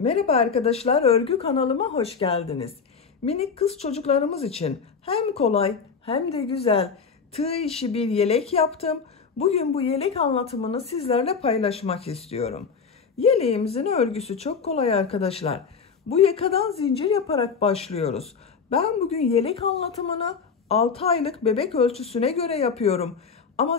Merhaba arkadaşlar, örgü kanalıma hoş geldiniz. Minik kız çocuklarımız için hem kolay hem de güzel tığ işi bir yelek yaptım. Bugün bu yelek anlatımını sizlerle paylaşmak istiyorum. Yeleğimizin örgüsü çok kolay arkadaşlar. Bu yakadan zincir yaparak başlıyoruz. Ben bugün yelek anlatımını 6 aylık bebek ölçüsüne göre yapıyorum. Ama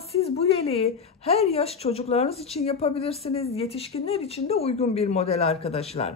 siz bu yeleği her yaş çocuklarınız için yapabilirsiniz. Yetişkinler için de uygun bir model arkadaşlar.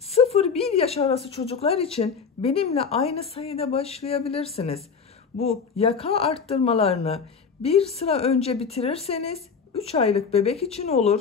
0-1 yaş arası çocuklar için benimle aynı sayıda başlayabilirsiniz. Bu yaka arttırmalarını bir sıra önce bitirirseniz 3 aylık bebek için olur.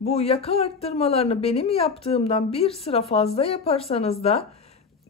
Bu yaka arttırmalarını benim yaptığımdan bir sıra fazla yaparsanız da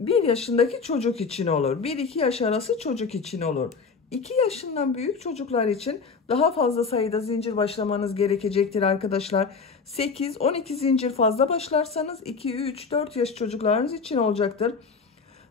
1 yaşındaki çocuk için olur. 1-2 yaş arası çocuk için olur. 2 yaşından büyük çocuklar için daha fazla sayıda zincir başlamanız gerekecektir arkadaşlar. 8-12 zincir fazla başlarsanız 2-3-4 yaş çocuklarınız için olacaktır.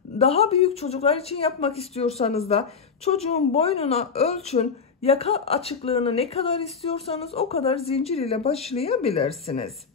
Daha büyük çocuklar için yapmak istiyorsanız da çocuğun boynuna ölçün. Yaka açıklığını ne kadar istiyorsanız o kadar zincir ile başlayabilirsiniz.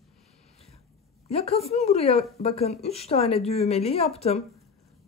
Yakasını buraya bakın 3 tane düğmeli yaptım.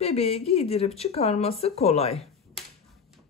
Bebeği giydirip çıkarması kolay.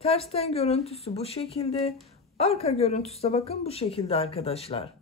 Tersten görüntüsü bu şekilde. Arka görüntüsü de bakın bu şekilde arkadaşlar.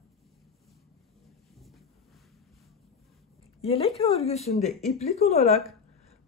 Yelek örgüsünde iplik olarak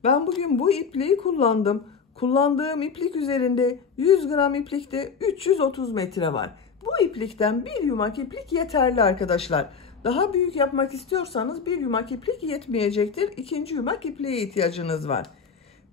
ben bugün bu ipliği kullandım. Kullandığım iplik üzerinde 100 gram iplikte 330 metre var. Bu iplikten bir yumak iplik yeterli arkadaşlar. Daha büyük yapmak istiyorsanız bir yumak iplik yetmeyecektir. İkinci yumak ipliğe ihtiyacınız var.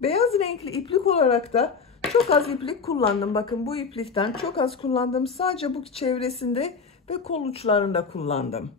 Beyaz renkli iplik olarak da çok az iplik kullandım. Bakın bu iplikten çok az kullandım. Sadece bu çevresinde ve kol uçlarında kullandım.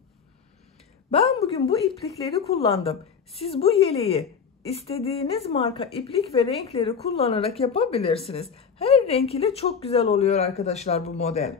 Ben bugün bu iplikleri kullandım. Siz bu yeleği istediğiniz marka iplik ve renkleri kullanarak yapabilirsiniz. Her renk ile çok güzel oluyor arkadaşlar bu model.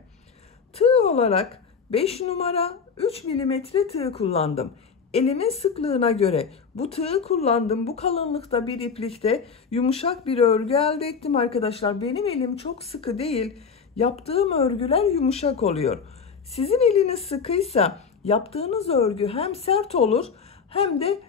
Tığ olarak 5 numara 3 milimetre tığ kullandım. Elimin sıklığına göre bu tığı kullandım. Bu kalınlıkta bir iplikte yumuşak bir örgü elde ettim arkadaşlar. Benim elim çok sıkı değil. Yaptığım örgüler yumuşak oluyor. Sizin eliniz sıkıysa yaptığınız örgü hem sert olur hem de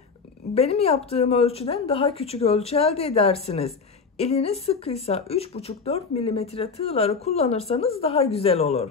benim yaptığım ölçüden daha küçük ölçü elde edersiniz. Eliniz sıkıysa 3,5-4 milimetre tığları kullanırsanız daha güzel olur.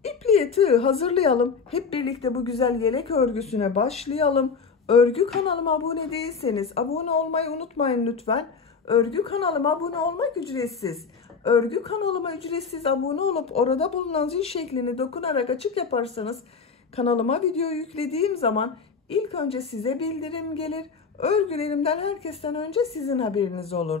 İpliğe tığ hazırlayalım. Hep birlikte bu güzel yelek örgüsüne başlayalım. Örgü kanalıma abone değilseniz abone olmayı unutmayın lütfen. Örgü kanalıma abone olmak ücretsiz. Örgü kanalıma ücretsiz abone olup orada bulunan zil şeklini dokunarak açık yaparsanız kanalıma video yüklediğim zaman ilk önce size bildirim gelir. Örgülerimden herkesten önce sizin haberiniz olur.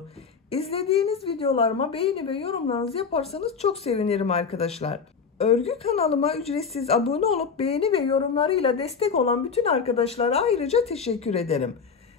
İzlediğiniz videolarıma beğeni ve yorumlarınızı yaparsanız çok sevinirim arkadaşlar. Örgü kanalıma ücretsiz abone olup beğeni ve yorumlarıyla destek olan bütün arkadaşlara ayrıca teşekkür ederim.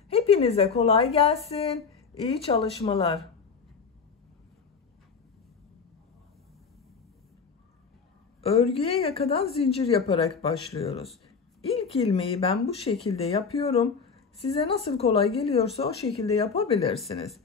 Hepinize kolay gelsin. İyi çalışmalar. Örgüye yakadan zincir yaparak başlıyoruz. İlk ilmeği ben bu şekilde yapıyorum. Size nasıl kolay geliyorsa o şekilde yapabilirsiniz.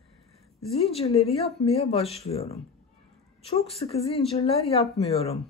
Zincirleri yapmaya başlıyorum. Çok sıkı zincirler yapmıyorum.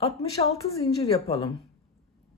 66 zincir yapalım.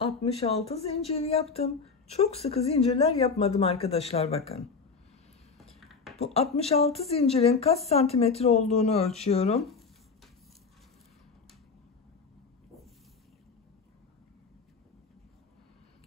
66 zincir yaptım. Çok sıkı zincirler yapmadım arkadaşlar bakın. Bu 66 zincirin kaç santimetre olduğunu ölçüyorum.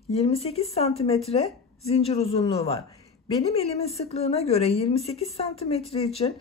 ...28 santimetre zincir uzunluğu var. Benim elimin sıklığına göre 28 santimetre için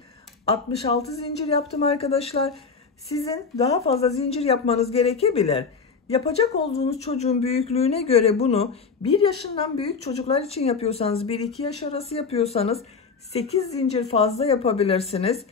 66 zincir yaptım arkadaşlar. Sizin daha fazla zincir yapmanız gerekebilir. Yapacak olduğunuz çocuğun büyüklüğüne göre bunu 1 yaşından büyük çocuklar için yapıyorsanız 1-2 yaş arası yapıyorsanız 8 zincir fazla yapabilirsiniz.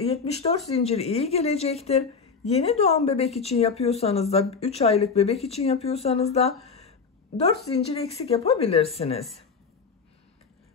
74 zincir iyi gelecektir. Yeni doğan bebek için yapıyorsanız da 3 aylık bebek için yapıyorsanız da 4 zincir eksik yapabilirsiniz.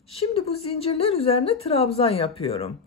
Şimdi bu zincirler üzerine trabzan yapıyorum.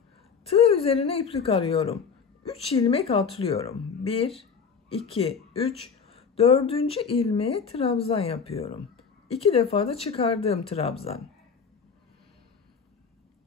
Tığ üzerine iplik arıyorum. 3 ilmek atlıyorum. 1, 2, 3, 4. ilmeğe trabzan yapıyorum. 2 defa da çıkardığım trabzan.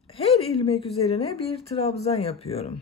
Her ilmek üzerine bir trabzan yapıyorum.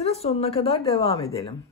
Sıra sonuna kadar devam edelim.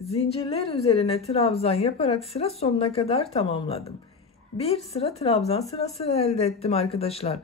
Zincirler üzerine trabzan yaparak sıra sonuna kadar tamamladım. Bir sıra trabzan sırası elde ettim arkadaşlar.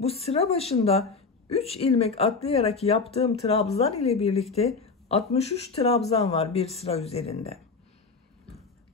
Bu sıra başında 3 ilmek atlayarak yaptığım trabzan ile birlikte 63 trabzan var bir sıra üzerinde.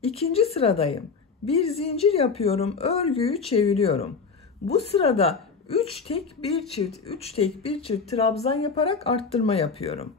İkinci sıradayım. Bir zincir yapıyorum, örgüyü çeviriyorum. Bu sırada 3 tek bir çift, 3 tek bir çift trabzan yaparak arttırma yapıyorum.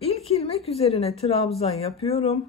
İlk ilmek üzerine trabzan yapıyorum.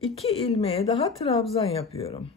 2 ilmeğe daha trabzan yapıyorum.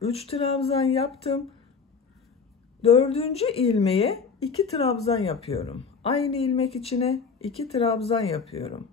Üç trabzan yaptım. Dördüncü ilmeğe 2 trabzan yapıyorum. Aynı ilmek içine 2 trabzan yapıyorum.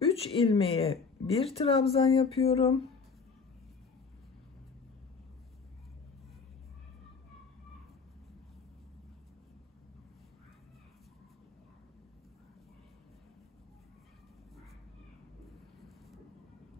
3 ilmeğe 1 trabzan yapıyorum.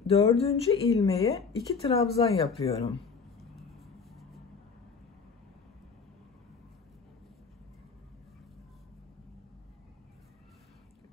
Dördüncü ilmeğe 2 trabzan yapıyorum.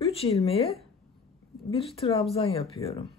Üç ilmeğe bir trabzan yapıyorum.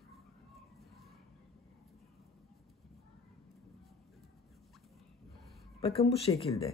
Bakın bu şekilde.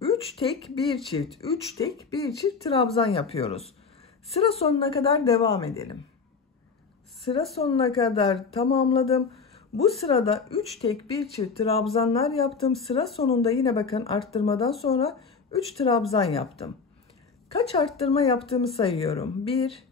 3 tek bir çift, 3 tek bir çift trabzan yapıyoruz. Sıra sonuna kadar devam edelim. Sıra sonuna kadar tamamladım. Bu sırada 3 tek bir çift trabzanlar yaptım. Sıra sonunda yine bakın arttırmadan sonra 3 trabzan yaptım. Kaç arttırma yaptığımı sayıyorum. 1,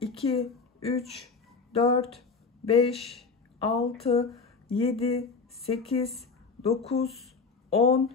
2, 3, 4, 5, 6, 7, 8, 9, 10,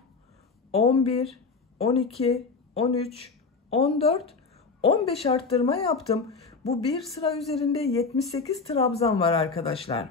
11, 12, 13, 14, 15 arttırma yaptım. Bu bir sıra üzerinde 78 trabzan var arkadaşlar.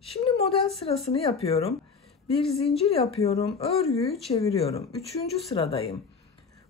Şimdi model sırasını yapıyorum. Bir zincir yapıyorum. Örgüyü çeviriyorum. Üçüncü sıradayım.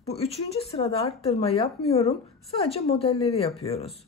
Bu üçüncü sırada arttırma yapmıyorum. Sadece modelleri yapıyoruz.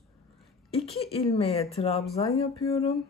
2 ilmeğe trabzan yapıyorum.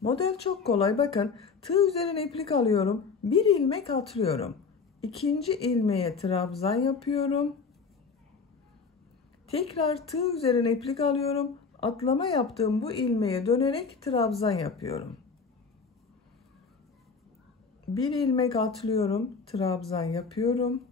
Model çok kolay. Bakın tığ üzerine iplik alıyorum. Bir ilmek atlıyorum. İkinci ilmeğe trabzan yapıyorum. Tekrar tığ üzerine iplik alıyorum. Atlama yaptığım bu ilmeğe dönerek trabzan yapıyorum. Bir ilmek atlıyorum. Trabzan yapıyorum.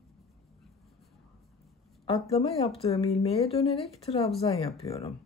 Atlama yaptığım ilmeğe dönerek trabzan yapıyorum.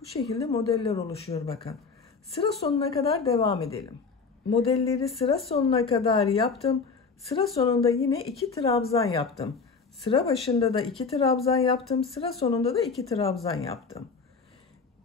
Bu şekilde modeller oluşuyor bakın. Sıra sonuna kadar devam edelim. Modelleri sıra sonuna kadar yaptım. Sıra sonunda yine 2 trabzan yaptım. Sıra başında da 2 trabzan yaptım. Sıra sonunda da 2 trabzan yaptım.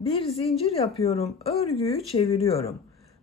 Bir zincir yapıyorum. Örgüyü çeviriyorum.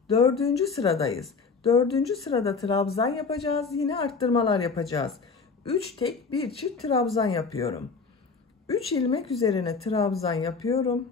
Dördüncü sıradayız. Dördüncü sırada trabzan yapacağız. Yine arttırmalar yapacağız. 3 tek bir çift trabzan yapıyorum. 3 ilmek üzerine trabzan yapıyorum.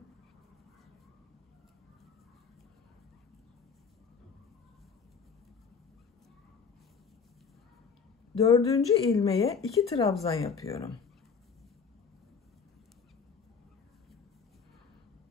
Dördüncü ilmeğe 2 trabzan yapıyorum.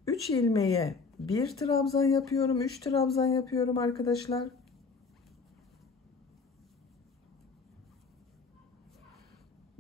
3 ilmeğe 1 trabzan yapıyorum. 3 trabzan yapıyorum arkadaşlar.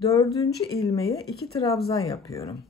Dördüncü ilmeğe 2 trabzan yapıyorum.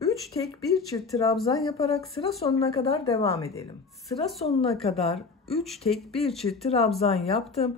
3 tek bir çift trabzan yaparak sıra sonuna kadar devam edelim. Sıra sonuna kadar 3 tek bir çift trabzan yaptım.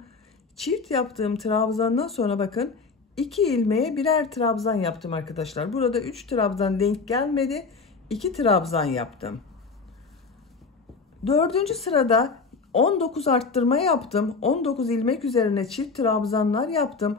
Çift yaptığım trabzandan sonra bakın 2 ilmeğe birer trabzan yaptım arkadaşlar. Burada 3 trabzan denk gelmedi. 2 trabzan yaptım. Dördüncü sırada 19 arttırma yaptım. 19 ilmek üzerine çift trabzanlar yaptım.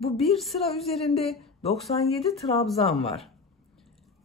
Bu bir sıra üzerinde 97 trabzan var.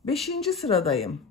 5. sıradayım.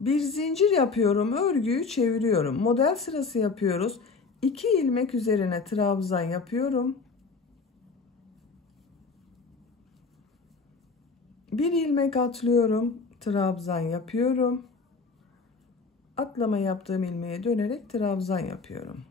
Bir zincir yapıyorum, örgüyü çeviriyorum. Model sırası yapıyoruz. 2 ilmek üzerine trabzan yapıyorum. Bir ilmek atlıyorum, trabzan yapıyorum. Atlama yaptığım ilmeğe dönerek trabzan yapıyorum.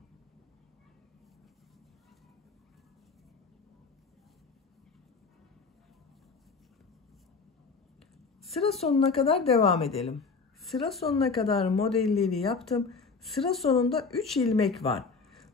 Sıra sonuna kadar devam edelim. Sıra sonuna kadar modelleri yaptım. Sıra sonunda 3 ilmek var.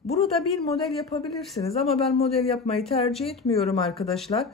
Burada bir model yapabilirsiniz ama ben model yapmayı tercih etmiyorum arkadaşlar.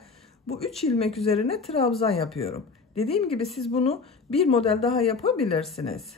Bu 3 ilmek üzerine trabzan yapıyorum. Dediğim gibi siz bunu bir model daha yapabilirsiniz.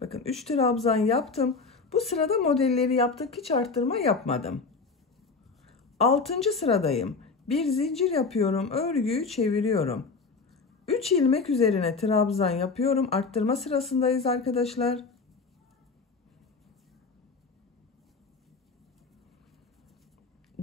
Bakın 3 trabzan yaptım. Bu sırada modelleri yaptık. Hiç arttırma yapmadım. 6. sıradayım. Bir zincir yapıyorum. Örgüyü çeviriyorum. 3 ilmek üzerine trabzan yapıyorum. Arttırma sırasındayız arkadaşlar.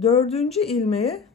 Dördüncü ilmeğe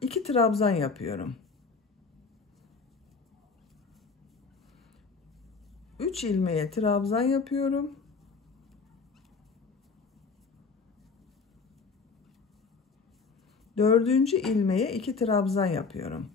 2 trabzan yapıyorum. 3 ilmeğe trabzan yapıyorum. Dördüncü ilmeğe 2 trabzan yapıyorum.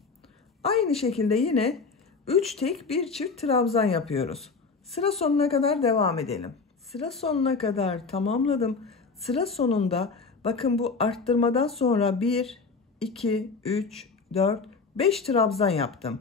Aynı şekilde yine 3 tek bir çift trabzan yapıyoruz. Sıra sonuna kadar devam edelim. Sıra sonuna kadar tamamladım. Sıra sonunda bakın bu arttırmadan sonra 1, 2, 3, 4, 5 trabzan yaptım.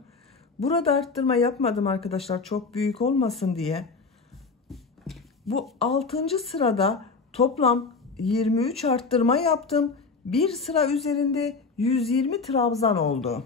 Burada arttırma yapmadım arkadaşlar, çok büyük olmasın diye. Bu 6. sırada toplam 23 arttırma yaptım. Bir sıra üzerinde 120 trabzan oldu.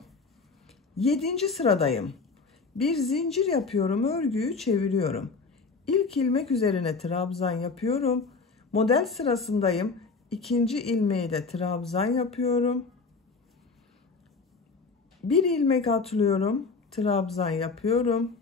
7. sıradayım. Bir zincir yapıyorum, örgüyü çeviriyorum. İlk ilmek üzerine trabzan yapıyorum. Model sırasındayım. İkinci ilmeği de trabzan yapıyorum. Bir ilmek atlıyorum, trabzan yapıyorum.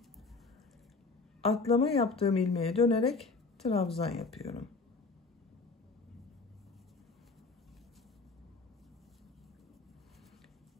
Atlama yaptığım ilmeğe dönerek trabzan yapıyorum.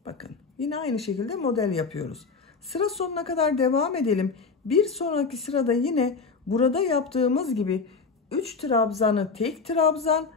Bakın yine aynı şekilde model yapıyoruz. Sıra sonuna kadar devam edelim. Bir sonraki sırada yine burada yaptığımız gibi 3 trabzanı tek trabzan,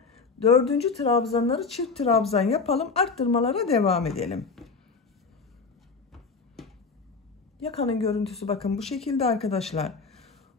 4. trabzanları çift trabzan yapalım. Arttırmalara devam edelim. Yakanın görüntüsü bakın bu şekilde arkadaşlar.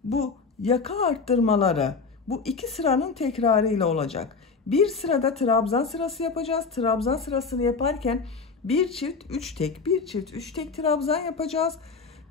Bu yaka arttırmaları bu 2 sıranın tekrarıyla olacak. Bir sırada trabzan sırası yapacağız. Trabzan sırasını yaparken bir çift 3 tek, bir çift 3 tek trabzan yapacağız.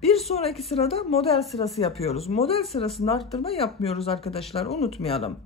Bir sonraki sırada model sırası yapıyoruz. Model sırasında arttırma yapmıyoruz arkadaşlar, unutmayalım.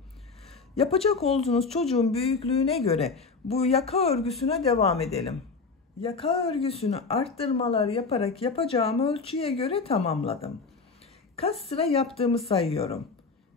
Yapacak olduğunuz çocuğun büyüklüğüne göre bu yaka örgüsüne devam edelim. Yaka örgüsünü arttırmalar yaparak yapacağım ölçüye göre tamamladım. Kaç sıra yaptığımı sayıyorum.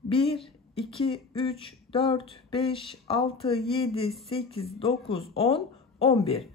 1, 2, 3, 4, 5, 6, 7, 8, 9, 10, 11.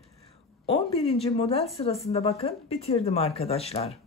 11. model sırasında bakın bitirdim arkadaşlar.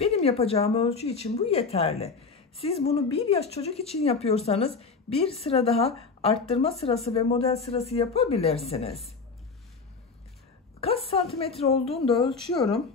Benim yapacağım ölçü için bu yeterli. Siz bunu 1 yaş çocuk için yapıyorsanız bir sıra daha arttırma sırası ve model sırası yapabilirsiniz. Kaç santimetre olduğunu da ölçüyorum.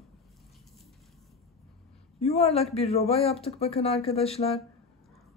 Yuvarlak bir roba yaptık bakın arkadaşlar.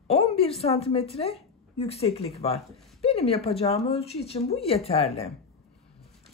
11 santimetre yükseklik var. Benim yapacağım ölçü için bu yeterli.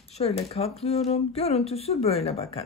Şöyle katlıyorum. Görüntüsü böyle bakın.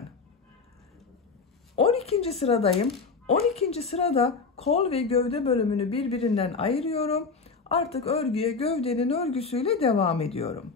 12. sıradayım. 12. sırada kol ve gövde bölümünü birbirinden ayırıyorum. Artık örgüye gövdenin örgüsüyle devam ediyorum.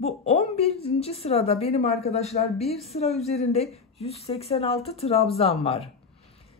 Bu 11. sırada benim arkadaşlar bir sıra üzerinde 186 trabzan var.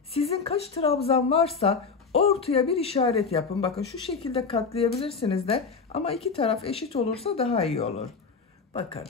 Sizin kaç trabzan varsa ortaya bir işaret yapın. Bakın şu şekilde katlayabilirsiniz de ama iki taraf eşit olursa daha iyi olur. Bakın.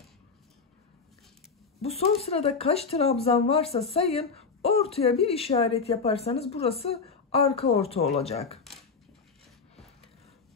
Bu son sırada kaç trabzan varsa sayın, ortaya bir işaret yaparsanız burası arka orta olacak.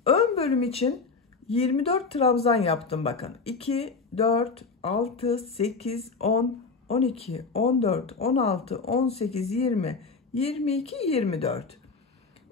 Ön bölüm için 24 trabzan yaptım bakın. 2, 4, 6, 8, 10, 12, 14, 16, 18, 20, 22, 24.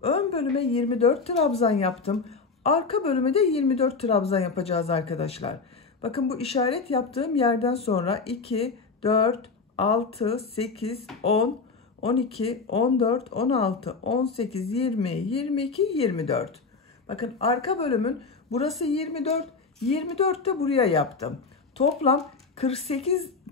Ön bölüme 24 trabzan yaptım. Arka bölüme de 24 trabzan yapacağız arkadaşlar. Bakın bu işaret yaptığım yerden sonra 2, 4, 6, 8, 10, 12, 14, 16, 18, 20, 22, 24. Bakın arka bölümün burası 24. 24 de buraya yaptım. Toplam 48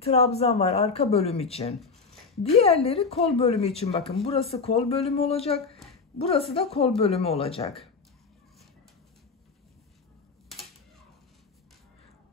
trabzan var arka bölüm için. Diğerleri kol bölümü için, bakın burası kol bölümü olacak. Burası da kol bölümü olacak.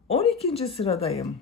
12. sıradayım.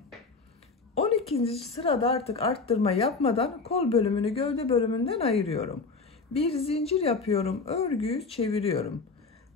12. sırada artık arttırma yapmadan kol bölümünü gövde bölümünden ayırıyorum. Bir zincir yapıyorum. Örgüyü çeviriyorum.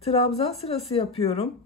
Trabzan sırası yapıyorum.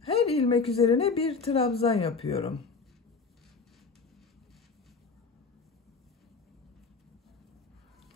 Her ilmek üzerine bir trabzan yapıyorum.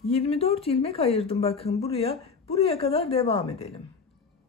...24 ilmek ayırdım bakın buraya. Buraya kadar devam edelim.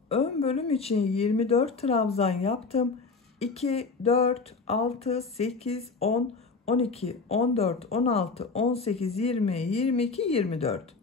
Ön bölüm için 24 trabzan yaptım. 2, 4, 6, 8, 10, 12, 14, 16, 18, 20, 22, 24.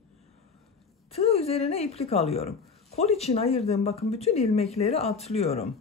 Tığ üzerine iplik alıyorum. Kol için ayırdığım bakın bütün ilmekleri atlıyorum.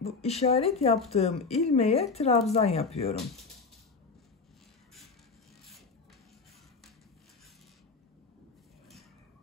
Bu işaret yaptığım ilmeğe trabzan yapıyorum.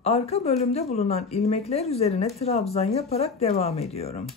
Arka bölümde bulunan ilmekler üzerine trabzan yaparak devam ediyorum.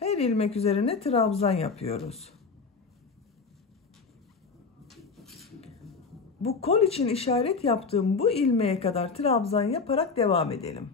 Her ilmek üzerine trabzan yapıyoruz. Bu kol için işaret yaptığım bu ilmeğe kadar trabzan yaparak devam edelim.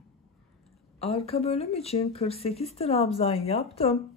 Arka bölüm için 48 trabzan yaptım.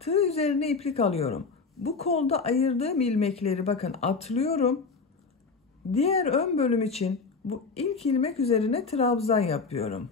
Tığ üzerine iplik alıyorum. Bu kolda ayırdığım ilmekleri bakın atlıyorum. Diğer ön bölüm için bu ilk ilmek üzerine trabzan yapıyorum.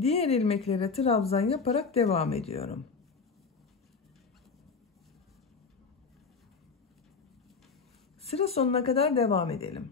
Diğer ilmeklere trabzan yaparak devam ediyorum. Sıra sonuna kadar devam edelim.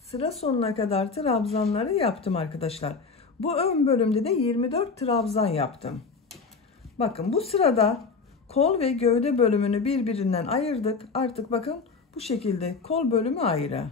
Sıra sonuna kadar trabzanları yaptım arkadaşlar. Bu ön bölümde de 24 trabzan yaptım. Bakın bu sırada kol ve gövde bölümünü birbirinden ayırdık. Artık bakın bu şekilde kol bölümü ayrı.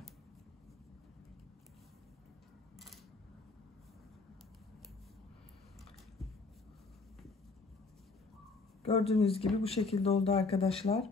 Gördüğünüz gibi bu şekilde oldu arkadaşlar.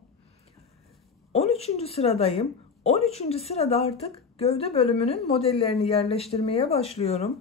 13. sıradayım. 13. sırada artık gövde bölümünün modellerini yerleştirmeye başlıyorum.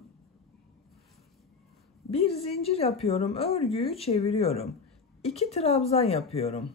Bir zincir yapıyorum. Örgüyü çeviriyorum. 2 trabzan yapıyorum.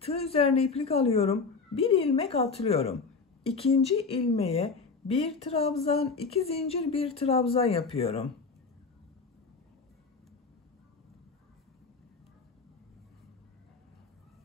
Tığ üzerine iplik alıyorum. Bir ilmek atlıyorum. İkinci ilmeğe bir trabzan, 2 zincir, bir trabzan yapıyorum.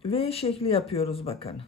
V şekli yapıyoruz bakın.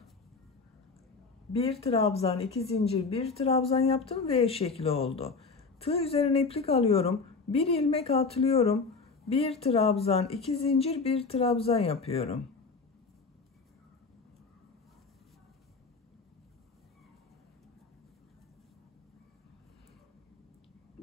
Bir trabzan, 2 zincir, bir trabzan yaptım. V şekli oldu. Tığ üzerine iplik alıyorum. Bir ilmek atlıyorum. Bir trabzan, 2 zincir, bir trabzan yapıyorum.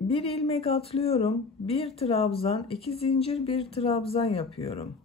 Bir ilmek atlıyorum. Bir trabzan, 2 zincir, bir trabzan yapıyorum.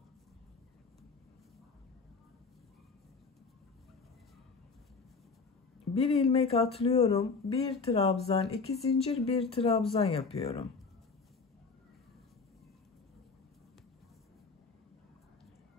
Bir ilmek atlıyorum. Bir trabzan, 2 zincir, bir trabzan yapıyorum.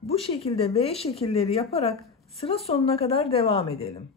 Bu şekilde V şekilleri yaparak sıra sonuna kadar devam edelim.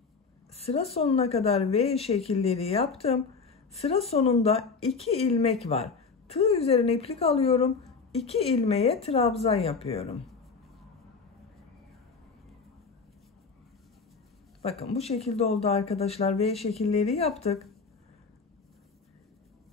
Sıra sonuna kadar V şekilleri yaptım. Sıra sonunda 2 ilmek var. Tığ üzerine iplik alıyorum. 2 ilmeğe trabzan yapıyorum. Bakın bu şekilde oldu arkadaşlar. V şekilleri yaptık.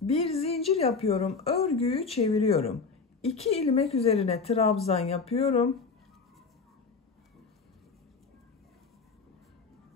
Bir zincir yapıyorum. Örgüyü çeviriyorum. 2 ilmek üzerine trabzan yapıyorum.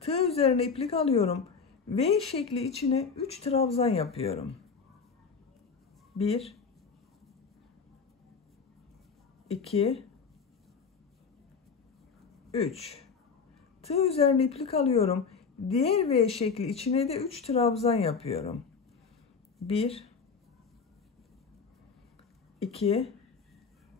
Tığ üzerine iplik alıyorum. V şekli içine 3 trabzan yapıyorum. 1 2 3. Tığ üzerine iplik alıyorum. Diğer V şekli içine de 3 trabzan yapıyorum. 1 2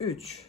3.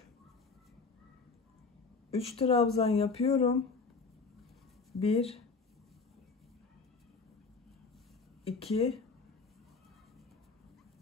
3 trabzan yapıyorum. 1 2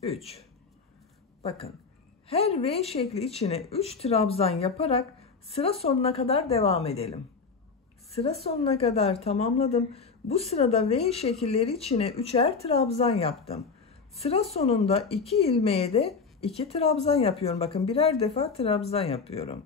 3. Bakın, her V şekli içine 3 trabzan yaparak sıra sonuna kadar devam edelim. Sıra sonuna kadar tamamladım. Bu sırada V şekilleri içine 3'er trabzan yaptım. Sıra sonunda 2 ilmeğe de 2 trabzan yapıyorum. Bakın, birer defa trabzan yapıyorum.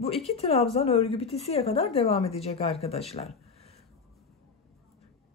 Bu 2 trabzan örgü bitesiye kadar devam edecek arkadaşlar.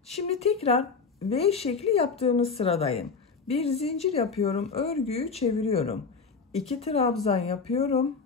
Şimdi tekrar V şekli yaptığımız sıradayım. Bir zincir yapıyorum, örgüyü çeviriyorum. 2 trabzan yapıyorum.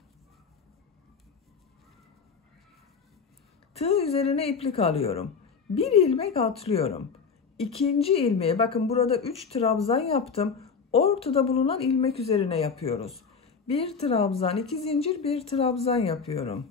Tığ üzerine iplik alıyorum. Bir ilmek atlıyorum. İkinci ilmeğe, bakın burada 3 trabzan yaptım. Ortada bulunan ilmek üzerine yapıyoruz. Bir trabzan, 2 zincir, bir trabzan yapıyorum.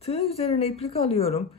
Tığ üzerine iplik alıyorum.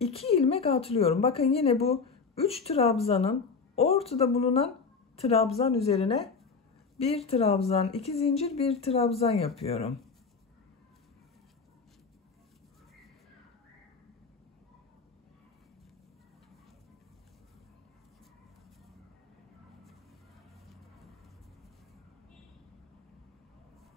2 ilmek atlıyorum. Bakın, yine bu 3 trabzanın ortada bulunan trabzan üzerine bir trabzan, 2 zincir, bir trabzan yapıyorum.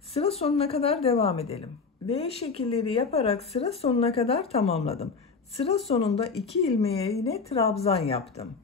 Sıra sonuna kadar devam edelim. V şekilleri yaparak sıra sonuna kadar tamamladım. Sıra sonunda 2 ilmeğe yine trabzan yaptım.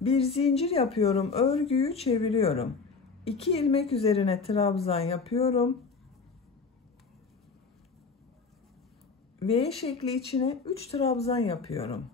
Bir zincir yapıyorum, örgüyü çeviriyorum. 2 ilmek üzerine trabzan yapıyorum. V şekli içine 3 trabzan yapıyorum.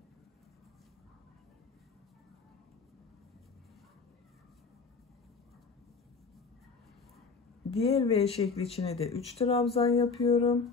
Diğer V şekli içine de 3 trabzan yapıyorum.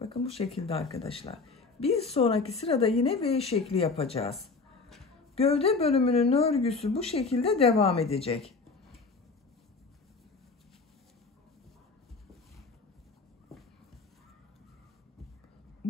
Bakın, bu şekilde arkadaşlar. Bir sonraki sırada yine V şekli yapacağız. Gövde bölümünün örgüsü bu şekilde devam edecek.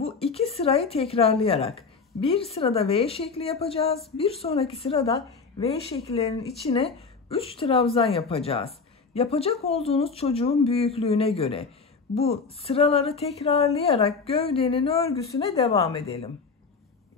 Bu iki sırayı tekrarlayarak bir sırada V şekli yapacağız. Bir sonraki sırada V şekillerinin içine 3 trabzan yapacağız. Yapacak olduğunuz çocuğun büyüklüğüne göre bu sıraları tekrarlayarak gövdenin örgüsüne devam edelim.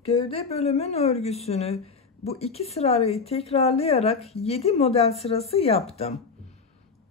Gövde bölümün örgüsünü bu iki sırayı tekrarlayarak 7 model sırası yaptım.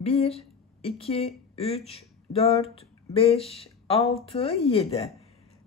1, 2, 3, 4, 5, 6, 7.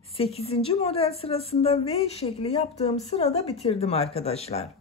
8. model sırasında V şekli yaptığım sırada bitirdim arkadaşlar.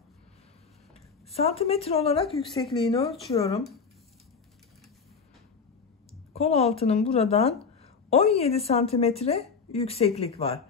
Santimetre olarak yüksekliğini ölçüyorum. Kol altının buradan 17 santimetre yükseklik var.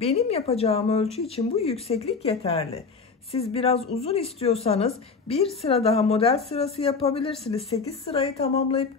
Benim yapacağım ölçü için bu yükseklik yeterli. Siz biraz uzun istiyorsanız bir sıra daha model sırası yapabilirsiniz. 8 sırayı tamamlayıp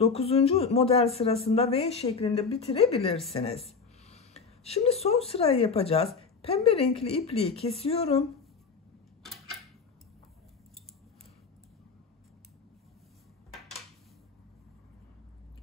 9. model sırasında V şeklinde bitirebilirsiniz. Şimdi son sırayı yapacağız. Pembe renkli ipliği kesiyorum.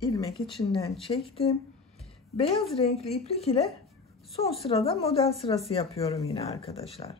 İlmek içinden çektim. Beyaz renkli iplik ile son sırada model sırası yapıyorum yine arkadaşlar.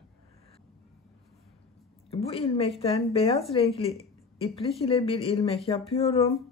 Bu ilmekten beyaz renkli iplik ile bir ilmek yapıyorum.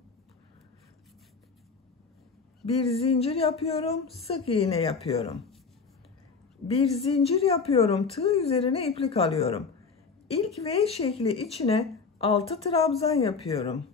Bir zincir yapıyorum, sık iğne yapıyorum. Bir zincir yapıyorum, tığ üzerine iplik alıyorum. İlk V şekli içine 6 trabzan yapıyorum.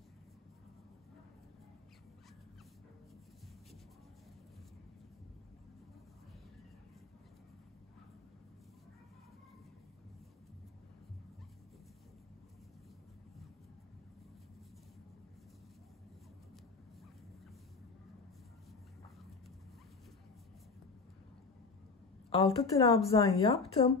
Altı trabzan yaptım.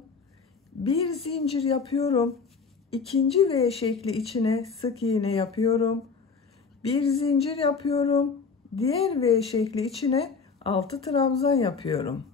Bir zincir yapıyorum. İkinci V şekli içine sık iğne yapıyorum. Bir zincir yapıyorum. Diğer V şekli içine 6 trabzan yapıyorum.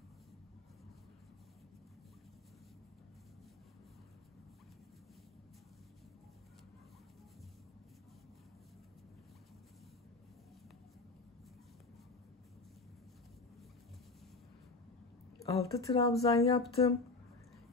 Altı trabzan yaptım.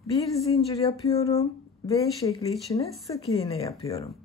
Bir zincir yapıyorum. V şekli içine sık iğne yapıyorum.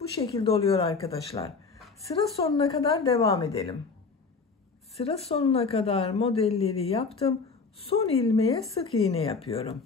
Bu şekilde oluyor arkadaşlar. Sıra sonuna kadar devam edelim. Sıra sonuna kadar modelleri yaptım. Son ilmeğe sık iğne yapıyorum.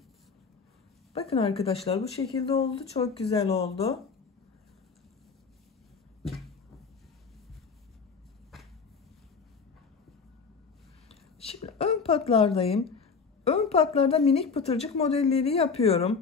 Bakın arkadaşlar, bu şekilde oldu. Çok güzel oldu. Şimdi ön patlardayım. Ön patlarda minik pıtırcık modelleri yapıyorum.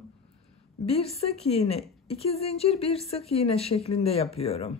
Bir sık iğne, iki zincir, bir sık iğne şeklinde yapıyorum.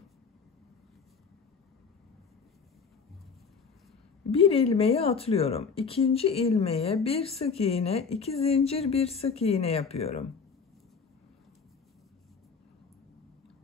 Bir ilmeği atlıyorum. İkinci ilmeğe bir sık iğne, iki zincir, bir sık iğne yapıyorum.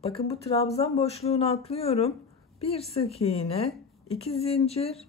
Bakın, bu trabzan boşluğunu atlıyorum. Bir sık iğne, iki zincir,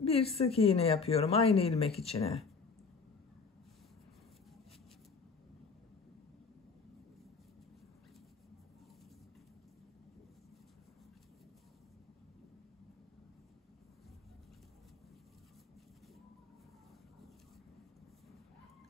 bir sık iğne yapıyorum aynı ilmek içine.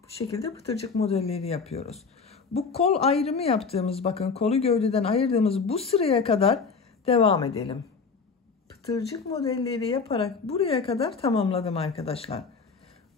Bu şekilde pıtırcık modelleri yapıyoruz. Bu kol ayrımı yaptığımız, bakın kolu gövdeden ayırdığımız bu sıraya kadar devam edelim. Pıtırcık modelleri yaparak buraya kadar tamamladım arkadaşlar.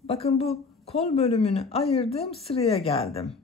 Bakın, bu kol bölümünü ayırdığım sıraya geldim.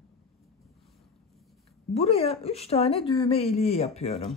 Buraya 3 tane düğme iliği yapıyorum.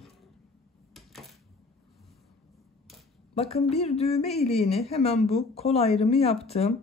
Bakın, bir düğme iliğini hemen bu kol ayrımı yaptım.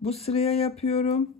Bu sıraya yapıyorum.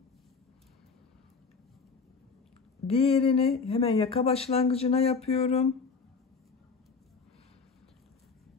Diğerini hemen yaka başlangıcına yapıyorum.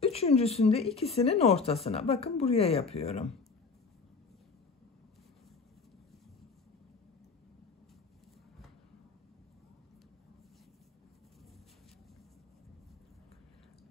Üçüncüsünde ikisinin ortasına. Bakın, buraya yapıyorum.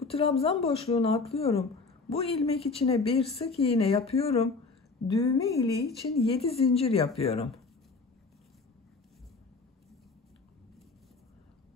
Bu trabzan boşluğunu atlıyorum. Bu ilmek içine bir sık iğne yapıyorum. Düğme iliği için 7 zincir yapıyorum.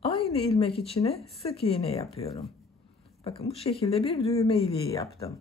Aynı ilmek içine sık iğne yapıyorum. Bakın, bu şekilde bir düğme iliği yaptım.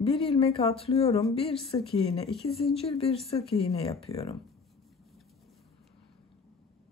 Bir ilmek atlıyorum, bir sık iğne, iki zincir, bir sık iğne yapıyorum.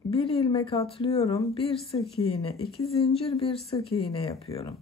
Bir ilmek atlıyorum, bir sık iğne, iki zincir, bir sık iğne yapıyorum.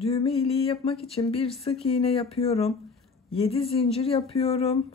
Düğme iliği yapmak için bir sık iğne yapıyorum. 7 zincir yapıyorum.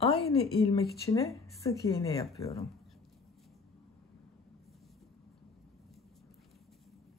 Aynı ilmek içine sık iğne yapıyorum.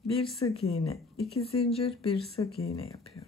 Bir sık iğne, 2 zincir, bir sık iğne yapıyorum.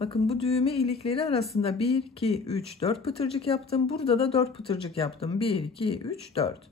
Bakın, bu düğme ilikleri arasında 1, 2, 3, 4 pıtırcık yaptım. Burada da 4 pıtırcık yaptım. 1, 2, 3, 4.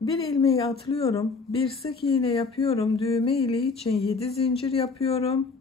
Bir ilmeği atlıyorum. Bir sık iğne yapıyorum. Düğme iliği için 7 zincir yapıyorum.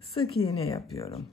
Sık iğne yapıyorum.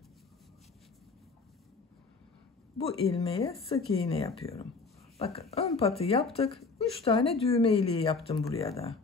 Bu ilmeğe sık iğne yapıyorum. Bakın, ön patı yaptık. 3 tane düğme iliği yaptım buraya da.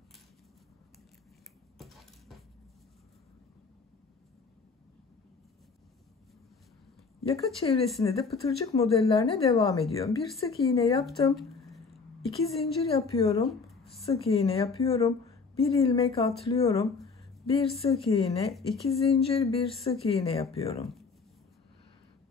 Yaka çevresinde de pıtırcık modellerine devam ediyorum. Bir sık iğne yaptım. 2 zincir yapıyorum. Sık iğne yapıyorum. Bir ilmek atlıyorum. Bir sık iğne, 2 zincir, bir sık iğne yapıyorum.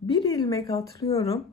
Bir ilmek atlıyorum.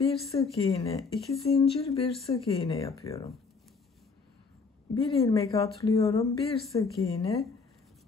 Bir sık iğne, 2 zincir, bir sık iğne yapıyorum. Bir ilmek atlıyorum. Bir sık iğne,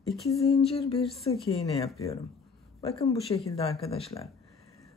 2 zincir, bir sık iğne yapıyorum. Bakın, bu şekilde arkadaşlar.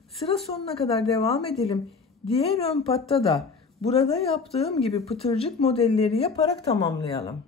Sıra sonuna kadar devam edelim. Diğer ön patta da burada yaptığım gibi pıtırcık modelleri yaparak tamamlayalım.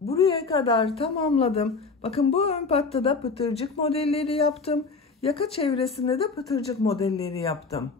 Buraya kadar tamamladım. Bakın, bu ön patta da pıtırcık modelleri yaptım. Yaka çevresinde de pıtırcık modelleri yaptım.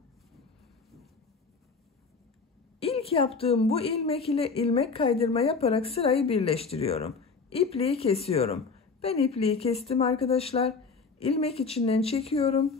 İlk yaptığım bu ilmek ile ilmek kaydırma yaparak sırayı birleştiriyorum. İpliği kesiyorum. Ben ipliği kestim arkadaşlar. İlmek içinden çekiyorum.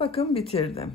Bakın bitirdim.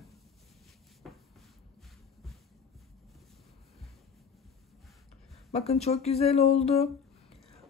Bakın çok güzel oldu.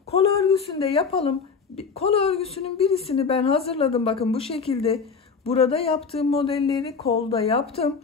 Kol örgüsünde yapalım. Kol örgüsünün birisini ben hazırladım. Bakın bu şekilde. Burada yaptığım modelleri kolda yaptım.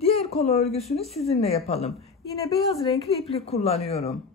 Diğer kol örgüsünü sizinle yapalım. Yine beyaz renkli iplik kullanıyorum.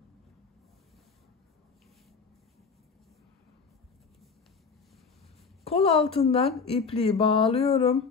Kol altından ipliği bağlıyorum.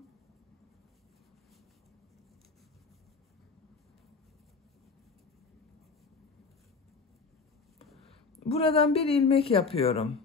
Buradan bir ilmek yapıyorum.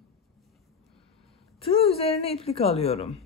Tığ üzerine iplik alıyorum.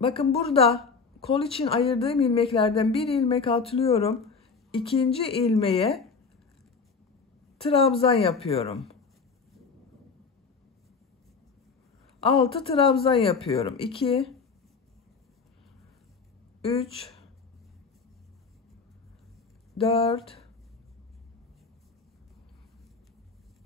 Bakın burada kol için ayırdığım ilmeklerden bir ilmek atlıyorum. İkinci ilmeğe trabzan yapıyorum. 6 trabzan yapıyorum. 2 3 4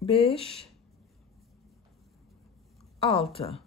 5 6.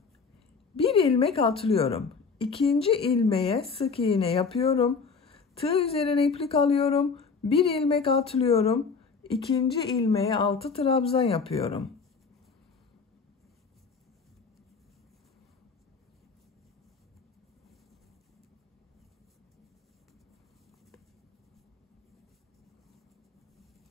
Bir ilmek atlıyorum. İkinci ilmeğe sık iğne yapıyorum. Tığ üzerine iplik alıyorum. Bir ilmek atlıyorum. İkinci ilmeğe 6 trabzan yapıyorum.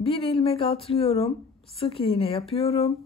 Bir ilmek atlıyorum. Sık iğne yapıyorum.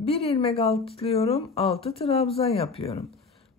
Bir ilmek atlıyorum. 6 trabzan yapıyorum.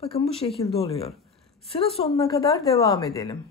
Bakın bu şekilde oluyor. Sıra sonuna kadar devam edelim.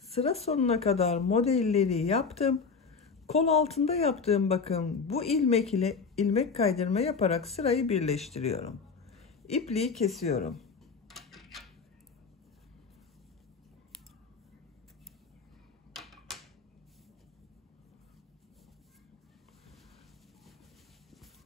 Sıra sonuna kadar modelleri yaptım. Kol altında yaptığım bakın bu ilmek ile ilmek kaydırma yaparak sırayı birleştiriyorum. İpliği kesiyorum.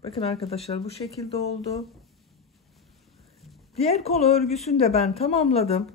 Bakın arkadaşlar bu şekilde oldu. Diğer kol örgüsünü de ben tamamladım.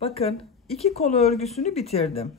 Bakın iki kol örgüsünü bitirdim.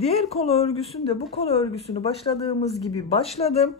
Diğer kol örgüsünde bu kol örgüsünü başladığımız gibi başladım.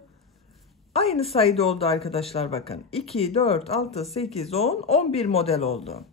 Aynı sayıda oldu arkadaşlar bakın. 2, 4, 6, 8, 10, 11 model oldu.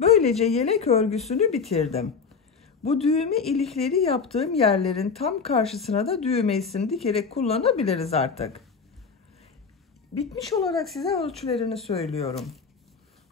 Böylece yelek örgüsünü bitirdim. Bu düğme ilikleri yaptığım yerlerin tam karşısına da düğmesini dikerek kullanabiliriz artık. Bitmiş olarak size ölçülerini söylüyorum.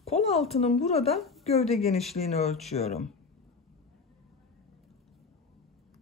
Kol altının burada gövde genişliğini ölçüyorum.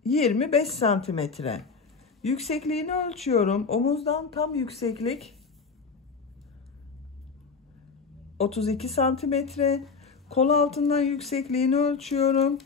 25 santimetre. Yüksekliğini ölçüyorum. Omuzdan tam yükseklik 32 santimetre. Kol altından yüksekliğini ölçüyorum.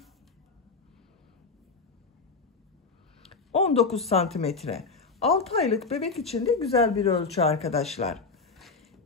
19 santimetre. 6 aylık bebek için de güzel bir ölçü arkadaşlar.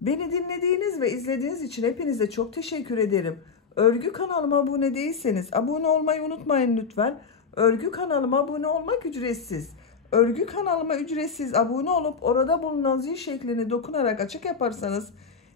Beni dinlediğiniz ve izlediğiniz için hepinize çok teşekkür ederim. Örgü kanalıma abone değilseniz abone olmayı unutmayın lütfen. Örgü kanalıma abone olmak ücretsiz. Örgü kanalıma ücretsiz abone olup orada bulunan zil şeklini dokunarak açık yaparsanız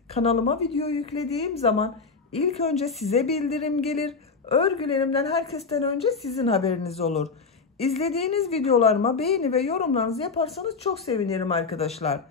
kanalıma video yüklediğim zaman ilk önce size bildirim gelir. Örgülerimden herkesten önce sizin haberiniz olur. İzlediğiniz videolarıma beğeni ve yorumlarınızı yaparsanız çok sevinirim arkadaşlar.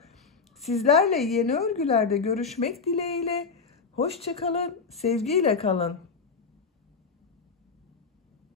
Sizlerle yeni örgülerde görüşmek dileğiyle. Hoşça kalın, sevgiyle kalın.